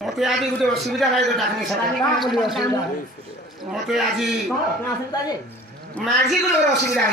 मत आज गोटे असुविधा भाई डाकनी मत आज माझी को असुविधा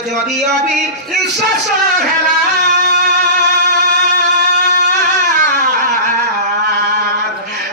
जदि अभी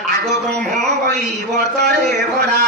आग ब्रह्म वैवर्तरे भरा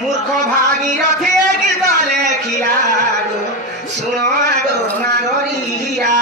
मूर्ख भागीरथी गीत लेखिला सुन नागरिया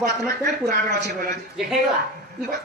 वर्तमान के पुराण अच्छे बोला देखेला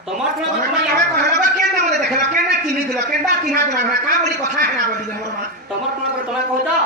तमर कोन तमर कहलबा के ना बोले देखला के ना किनी दिला के ना किना दिला का बड़ी कथा है ना बोली मोर मां तमर कोन तमर कहू तो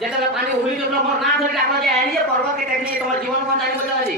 जेतले पानी होली जब मोर ना धरि डाकला जे आली पर्व के टेकनी तमर जीवन कोन जानि बोला जी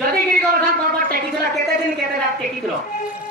जदी गिरी गोवर्धन पर्वत टेकी दिला केते दिन केते रात टेकी दिलो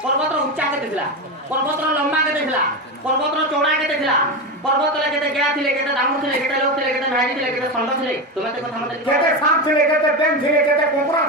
पर्वत रो ऊंचा के दिला पर्वत रो लंबा के दिला पर्वत रो चौड़ा के दिला पर्वत ले केते गया थिले केते दामु थिले केते लोग थिले केते भाई थिले केते संड थिले तुमे ते कथा मत केते सांप थिले केते पेन थिले केते कोकरा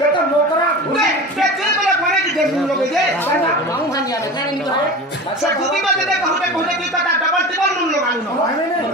केते मोकरा केते बोले कोने की देख लोग जे माऊ हानिया में नहीं तो अच्छा खुदी बात दे कहते की ता डबल टिबल नुन लगालु न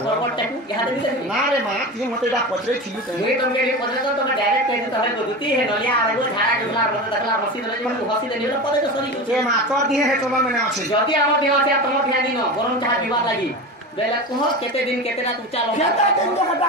पर्वत टेकू यहां दे ना रे मां ती मते दा पत्रे थिलु ये तुमके लिए पत्रे तो तुम डायरेक्ट कह दे तमे दुती है नलिया आरे को झाड़ा डुला देखला मसी दले मन को हसी देनी पत्रे तो सरी ए मां तो दिए है तोमा मने अछि जति हमर देह আছে तम ध्यान दिनो गरम चाह विवाद लागी देला कह केते दिन केते रात ऊंचा लो केते दिन के कटा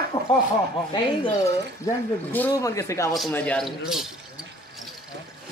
नहीं गो जन गुरु मन के सिखावो तुम्हें यार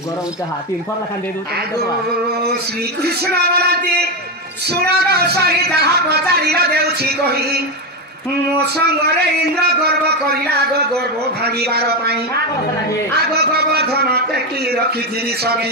गरम चाह 3 फर लखन दे दू श्री कृष्ण बोलती सुनग सही जहा पचारी देउछि कही मो संगरे इंद्र गर्व करिला आग गर्व भागीबार पाई आग गोवर्धन टेकी रखिथिली सभी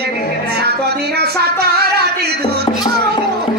7 दिन 7 राति दूती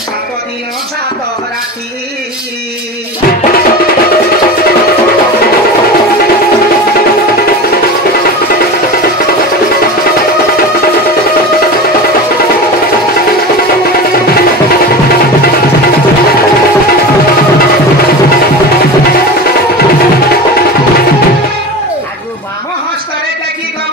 7 दिन 7 राति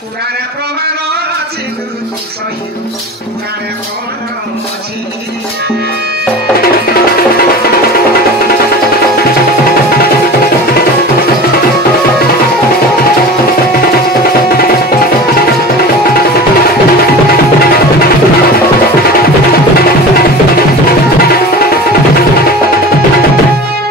पुराना प्रमाण अछि सही पुराना प्रमाण अछि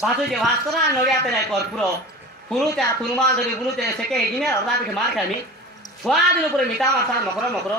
बाजू जे भास्करा नडिया ते नाही कर पुरो पुरुचा पुरमा जरी बुलुते सेके हिने अर्धा पिठ मार खामी छुआ दिन पुरे मिटा माथा मकरो मकरो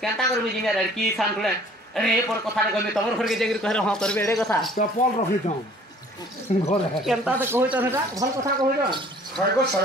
केंता करबी जिने लड़की सान पुले अरे पर कथा गमी तमर घर के जेगिर कहरे हां करबे रे कथा चपल रखी तो घर है केंता से कहै तो हेटा भल कथा कहै तो खरगो सर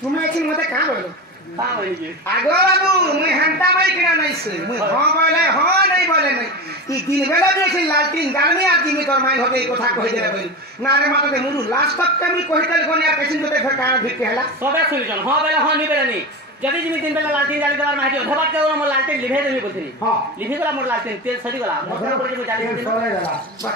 तुम एथिन मते का बोलो का होई जे आगो बाबू मैं हंता भाई किना नहीं से मैं हां बोले हां नहीं बोले नहीं ई दिन बेला देखि लालटीन गाल में आती में तोर माई होबे कथा कहि दे भाई ना रे माते मुरु लास्ट तक के मी कहितल कोनिया कैसिन बते फेर का भिट केला सबे सुनि जन हां बोले हां नहीं बोले नहीं जदी जिमी दिन बेला लालटीन जाली देवार माहि धबात के मोर लालटीन लिभे देबी बोलथि हां लिभे गला मोर लालटीन तेल सरी गला मोर पर जे जाली दिन सरे गला बा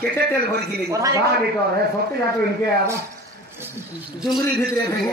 केते तेल भरी थी बाहर लीटर है सत्य जातो इनके आवा जुमरी भितरे भेगे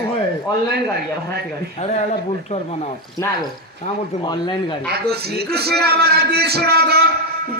ऑनलाइन गाड़ी है भारत गाड़ी अरे अरे बुलटर बनाओ ना गो हां बोल तुम ऑनलाइन गाड़ी आगो श्री कृष्ण वाला दी सुनागो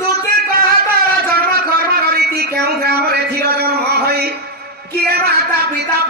दुते कहा तारा जन्म कर्म करिति केउ ग्राम रे थिर जन्म होई किए माता पिता